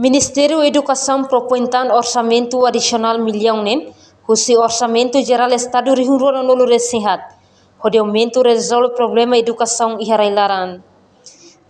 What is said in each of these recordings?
Ministério Educação propõe orçamento adicional milhão nen, husi orçamento geral Estado Rio Rural no Resinhat. O aumento resolve problema educação e harailaran.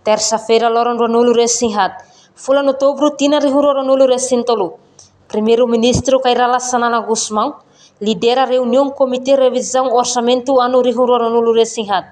Terça-feira, loron no Resinhat. Fulan outubro, tina Rio Rural no Resintolu. Primeiro-ministro Kairala Sanana Gusmão lidera reunião Comitê Revisão Orçamento Ano Rio Rural no Resinhat.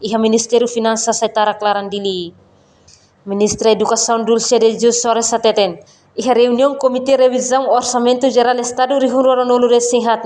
E o Ministério Finanças Setara Clarandili. Ministra Educação Dulce de Jesus Soares Sateten. E a reunião Comitê Revisão Orçamento Geral Estado Rio Rural no Resinhat,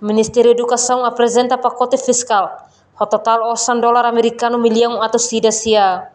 Ministério Educação apresenta pacote fiscal. O total $100 americano milhão atau sia-sia.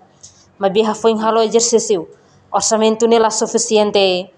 Mas biha foi halo exercício. Orçamento nela suficiente.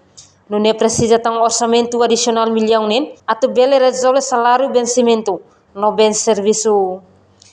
Não precisa tão orçamento adicional milhão atau bele resolve salário vencimento, no bem serviço.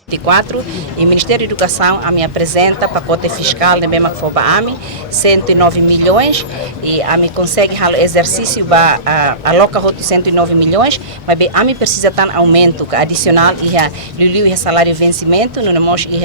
24 e o Ministério da Educação a me apresenta pacote fiscal de mesma forma a mim 109 milhões e a me consegue o exercício para alocar 109 milhões, mas a me precisa ter aumento adicional e o salário vencimento no nós e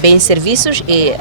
bem serviços e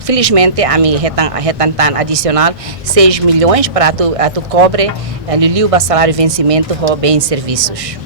felizmente a me retantan adicional 6 milhões para tu cobre o salário vencimento ou bem serviços.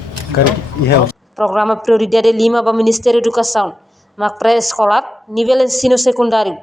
Programa Prioridade 5 para o Ministério da Educação, pré-escolar, nível ensino secundário,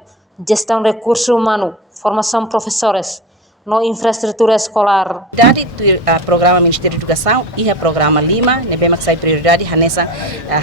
gestão de recursos humanos, formação professores, no infraestrutura escolar. Prioridade do programa Ministério da Educação e o programa Lima, nebema que sai prioridade nessa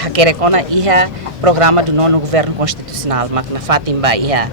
hakerekona e o programa do nono governo constitucional, mas na Fatimba e a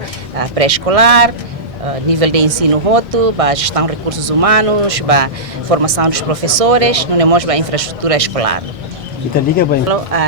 pré-escolar, nível de ensino roto, para gestão de recursos humanos, para formação dos professores, não temos a infraestrutura escolar.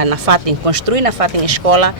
Na FATIM, construir na FATIM escola,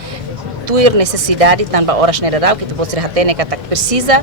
tuir necessidade também horas general que tu pode ter que precisa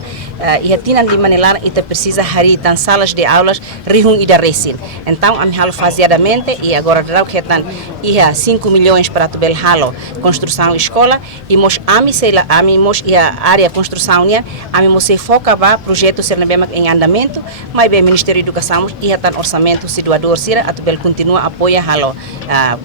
e atinan de maneira e precisa hari tan salas de aulas rihun e da resin. Então a halo faseadamente e agora dará que tan ia 5 milhões para tu bel halo construção escola e mos ami sei lá ami mos ia área construção nia ami mos se foca ba projeto ser bem em andamento, mas bem Ministério da Educação e tan orçamento se doador sira a tu bel continua apoia halo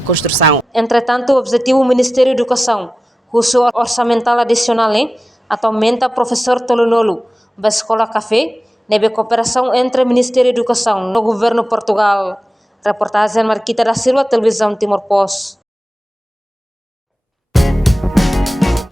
construção. Entretanto, o objetivo do Ministério da Educação uso orçamental adicional atualmente professor Tolonolo da Escola Café, nebe cooperação entre Ministério da Educação no governo Portugal. Reportagem Marquita da Silva, Televisão Timor Post.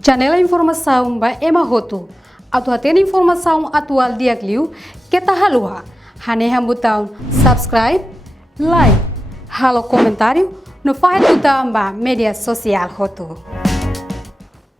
Janela informação ba Emma Hoto. Atual informação atual dia Gliu, que tá halua. Haneham botão subscribe, like, halo comentário, no faz botão ba media social Hoto.